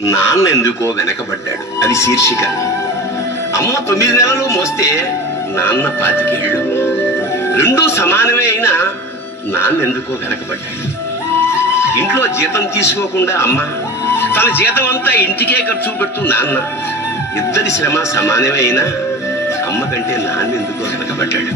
నాన్న ఎందుకో వెనకబడ్డాడు, అది శీర్షిక. అమ్మ 9 నెలలు మోస్తే నాన్న 25 ఏళ్ళు. రెండూ సమానమే అయినా నాన్న ఎందుకో వెనకబడ్డాడు. ఇంట్లో జీతం తీసుకోకుండా అమ్మ, తన జీతం అంతా ఇంటికే ఖర్చు పెడుతూ నాన్న. ఇద్దరి శ్రమ సమానమే అయినా అమ్మ కంటే నాన్న ఎందుకో వెనకబడ్డాడు.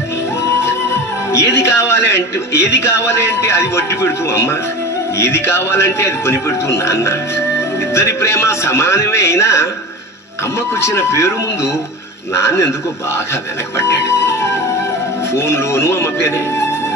ఏది కావాలి అంటే అది వడ్డీ పెడుతూ అమ్మ, ఏది కావాలంటే అది కొని పెడుతూ నాన్న. ఇద్దరి ప్రేమ సమానమే అయినా అమ్మకొచ్చిన పేరు ముందు నాన్న ఎందుకో బాగా వెనకబడ్డాడు. ఫోన్లోనూ అమ్మ పేరే,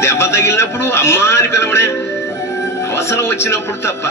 దెబ్బ తగిలినప్పుడు అమ్మా అని పిలవడే, అవసరం వచ్చినప్పుడు తప్ప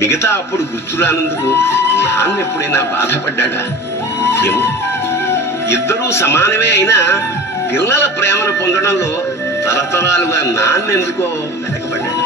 మిగతా అప్పుడు గుర్తురానందుకు నాన్న ఎప్పుడైనా బాధపడ్డా? ఏమో. ఇద్దరూ సమానమే అయినా పిల్లల ప్రేమను పొందడంలో తరతరాలుగా నాన్న ఎందుకో వెనకబడ్డాడు.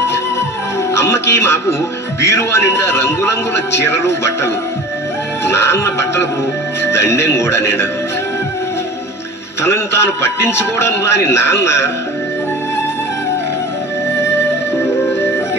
అమ్మకి మాకు బీరువా నిండా రంగురంగుల చీరలు బట్టలు, నాన్న బట్టలకు దండెం కూడా నిండదు. తనని తాను పట్టించుకోవడం రాని నాన్న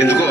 ఎందుకో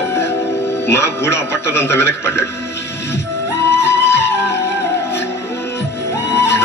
మాకు కూడా పట్టదంత వెనకపడ్డాడు.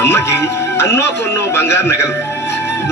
అమ్మకి అన్నో కొన్నో బంగారు నగలు,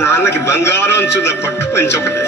నాన్నకి బంగారం చున్న పట్టు పంచి ఒకటే.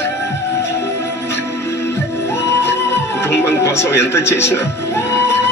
కుటుంబం కోసం ఎంత చేసినా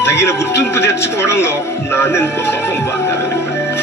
తగిన గుర్తింపు తెచ్చుకోవడంలో నాన్నెందుకో పాపం బాగా వెనకపడ్డాడు.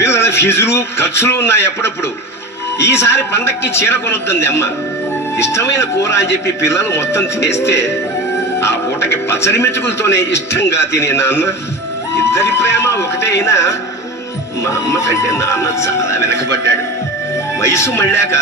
పిల్లల ఫీజులు ఖర్చులు ఉన్నాయి ఎప్పుడప్పుడు. ఈసారి పండక్కి చీర కొనొద్దంది అమ్మ. ఇష్టమైన కూర అని చెప్పి పిల్లలు మొత్తం తినేస్తే ఆ పూటకి పచ్చడి మెతుకులతోనే ఇష్టంగా తినే నాన్న. ఇద్దరి ప్రేమ ఒకటే అయినా మా అమ్మ కంటే నాన్న చాలా వెనకబడ్డాడు. వయసు మళ్ళాక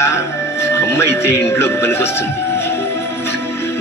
అమ్మ అయితే ఇంట్లోకి పనికొస్తుంది.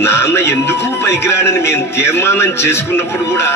నాన్న ఎందుకు పనికిరాడని మేము తీర్మానం చేసుకున్నప్పుడు కూడా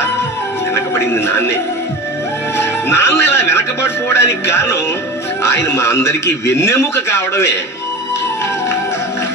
వెనకబడింది నాన్నే. నాన్న ఇలా వెనకబడిపోవడానికి కారణం ఆయన మా అందరికీ వెన్నెముక కావడమే.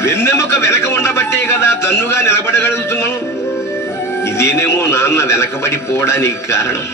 వెన్నెముక వెనక ఉండబట్టే కదా దన్నుగా నిలబడగలుగుతున్నాం. ఇదేనేమో నాన్న వెనకబడిపోవడానికి కారణం.